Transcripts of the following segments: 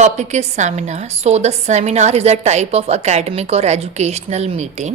Topic is seminar. So the seminar is a type of academic or educational meeting.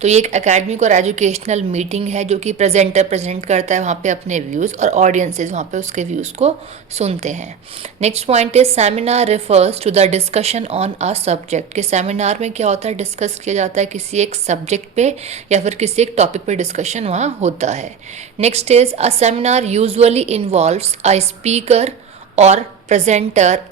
तो ये एक academic और educational meeting है जो कि प्रेजेंटर प्रेजेंट करता है वहाँ पे अपने व्यूज़ और ऑडियंसेस वहाँ पे उसके व्यूज़ को सुनते हैं. Next point is seminar refers to the discussion on a subject. कि सेमिनार में क्या होता है, डिस्कस किया जाता है किसी एक सब्जेक्ट पे या फिर किसी एक टॉपिक पे डिस्कशन वहाँ होता है. Next is a seminar usually involves a speaker और प्रेजेंटर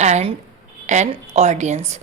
एंड एन ऑडियंस.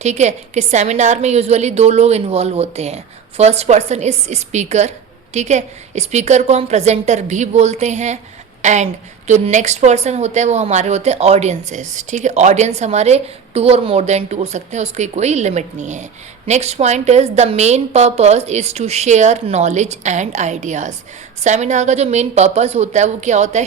ठीक है, कि सेमिनार में यूजुअली दो लोग इन्वॉल्व होते हैं. First person is speaker. ठीक है, स्पीकर को हम प्रेजेंटर भी बोलते हैं. एंड जो नेक्स्ट पर्सन होते हैं वो हमारे होते हैं ऑडियंसेस. ठीक है, ऑडियंस हमारे 2 और मोर देन 2 हो सकते हैं, उसकी कोई लिमिट नहीं है. Next point is the main purpose is to share knowledge and ideas. Seminar का जो मेन पर्पस होता है वो क्या होता है,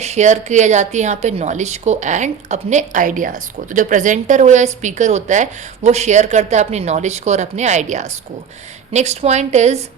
शेयर किया जाती है यहाँ पे नॉलेज को एंड अपने आइडियाज़ को. तो जो प्रेजेंटर हो या स्पीकर होता है वो शेयर करता है अपनी नॉलेज को और अपने आइडियाज़ को. Next point is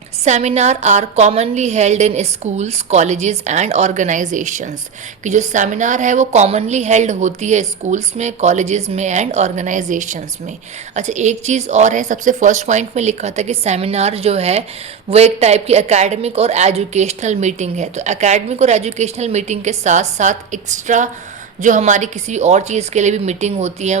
seminar are commonly held in schools, colleges and organisations. कि जो सेमिनार है वो कॉमनली हेल्ड होती है स्कूल्स में, कॉलेजेस में एंड ऑर्गेनाइजेशंस में. अच्छा, एक चीज़ और है, सबसे फर्स्ट पॉइंट में लिखा था कि सेमिनार जो है वो एक टाइप की एकेडमिक और एजुकेशनल मीटिंग है. तो एकेडमिक और एजुकेशनल मीटिंग के साथ साथ एक्स्ट्रा जो हमारी किसी और चीज़ के लिए भी मीटिंग होती है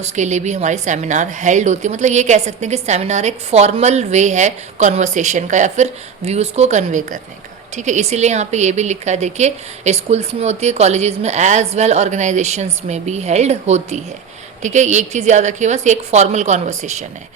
उसके लिए भी हमारी सेमिनार हेल्ड होती है. मतलब ये कह सकते हैं कि सेमिनार एक फॉर्मल वे है कॉन्वर्सेशन का या फिर व्यूज़ को कन्वे करने का. ठीक है, इसीलिए यहाँ पे ये भी लिखा है, देखिए स्कूल्स में होती है, कॉलेजेस में एज वेल ऑर्गेनाइजेशंस में भी हेल्ड होती है. ठीक है, एक चीज़ याद रखिए बस, एक फॉर्मल कॉन्वर्सेशन है.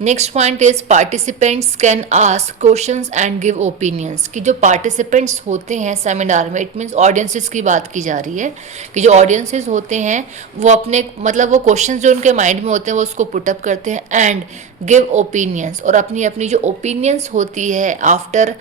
Next point is participants can ask questions and give opinions. कि जो पार्टिसिपेंट्स होते हैं सेमिनार में, इट मीन्स ऑडियंसेस की बात की जा रही है, कि जो ऑडियंसेस होते हैं वो अपने मतलब वो क्वेश्चंस जो उनके माइंड में होते हैं वो उसको पुटअप करते हैं एंड गिव ओपिनियंस. और अपनी अपनी जो ओपिनियंस होती है आफ्टर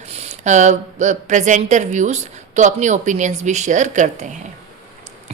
प्रेजेंटर व्यूज़, तो अपनी ओपिनियंस भी शेयर करते हैं.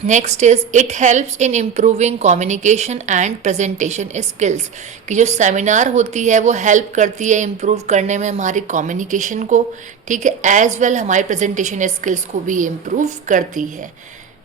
Next is it helps in improving communication and presentation skills. कि जो सेमिनार होती है वो हेल्प करती है इम्प्रूव करने में हमारी कम्युनिकेशन को. ठीक है, एज वेल हमारी प्रेजेंटेशन स्किल्स को भी इम्प्रूव करती है.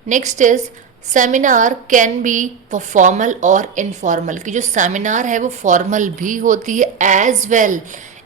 Next is seminar can be formal और इनफॉर्मल. कि जो सेमिनार है वो फॉर्मल भी होती है एज वेल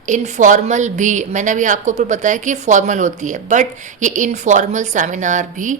इनफॉर्मल भी. मैंने अभी आपको ऊपर बताया कि फॉर्मल होती है, बट ये इनफॉर्मल सेमिनार भी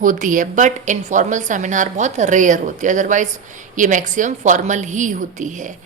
होती है. बट इनफॉर्मल सेमिनार बहुत रेयर होती है, अदरवाइज ये मैक्सिमम फॉर्मल ही होती है.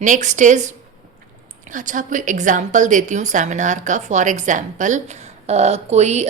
नेक्स्ट इज, अच्छा आपको एग्जांपल देती हूँ सेमिनार का. फॉर एग्जांपल कोई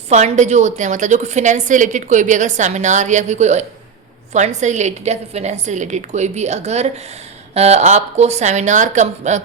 फंड जो होते हैं, मतलब जो फिनेंस से रिलेटेड कोई भी अगर सेमिनार या फिर कोई फंड से रिलेटेड या फिर फाइनेंस से रिलेटेड कोई भी अगर आपको सेमिनार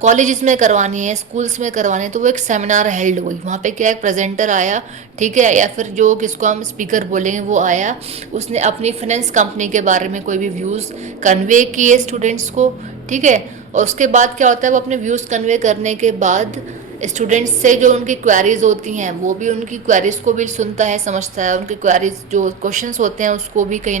कॉलेजेस में करवानी है, स्कूल्स में करवानी है, तो वो एक सेमिनार हेल्ड हुई. वहाँ पे क्या एक प्रेजेंटर आया, ठीक है, या फिर जो किसको हम स्पीकर बोलेंगे वो आया, उसने अपनी फाइनेंस कंपनी के बारे में कोई भी व्यूज़ कन्वे किए स्टूडेंट्स को. ठीक है, और उसके बाद क्या होता है, वो अपने व्यूज़ कन्वे करने के बाद स्टूडेंट्स से जो उनकी क्वेरीज होती हैं वो भी उनकी क्वेरीज को भी सुनता है, समझता है, उनकी क्वेरीज जो क्वेश्चंस होते हैं उसको भी कहीं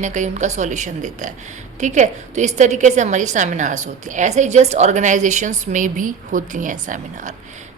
ना कहीं उनका सॉल्यूशन देता है. ठीक है, तो इस तरीके से हमारी सेमिनार्स होती हैं. ऐसे ही जस्ट ऑर्गेनाइजेशंस में भी होती हैं सेमिनार.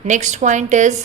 नेक्स्ट पॉइंट इज़,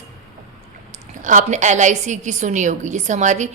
आपने LIC की सुनी होगी, जैसे हमारी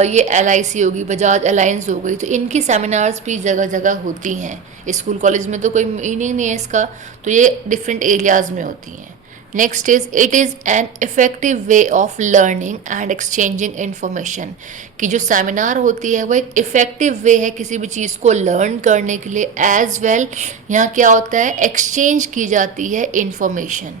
ये LIC होगी, बजाज अलायंस हो गई, तो इनकी सेमिनार्स भी जगह जगह होती हैं. स्कूल कॉलेज में तो कोई मीनिंग नहीं है इसका, तो ये डिफरेंट एरियाज़ में होती हैं. Next is it is an effective way of learning and exchanging information. कि जो सेमिनार होती है वो एक इफ़ेक्टिव वे है किसी भी चीज़ को लर्न करने के लिए. एज वेल यहाँ क्या होता है, एक्सचेंज की जाती है इन्फॉर्मेशन,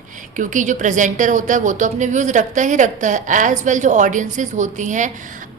क्योंकि जो प्रेजेंटर होता है वो तो अपने व्यूज़ रखता ही रखता है. एज वेल जो ऑडियंसेस होती हैं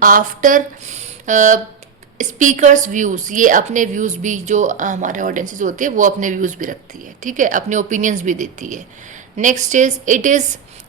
आफ्टर स्पीकर्स व्यूज़, ये अपने व्यूज़ भी, जो हमारे ऑडियंसेस होती है वो अपने व्यूज़ भी रखती है. ठीक है, अपने ओपिनियंस भी देती है. Next is it is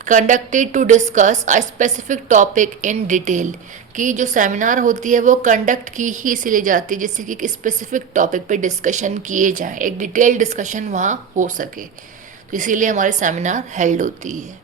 conducted to discuss a specific topic in detail. कि जो सेमिनार होती है वो कंडक्ट की ही इसीलिए जाती है जिससे कि एक स्पेसिफिक टॉपिक पे डिस्कशन किए जाएँ, एक डिटेल डिस्कशन वहाँ हो सके, तो इसीलिए हमारे सेमिनार हेल्ड होती है.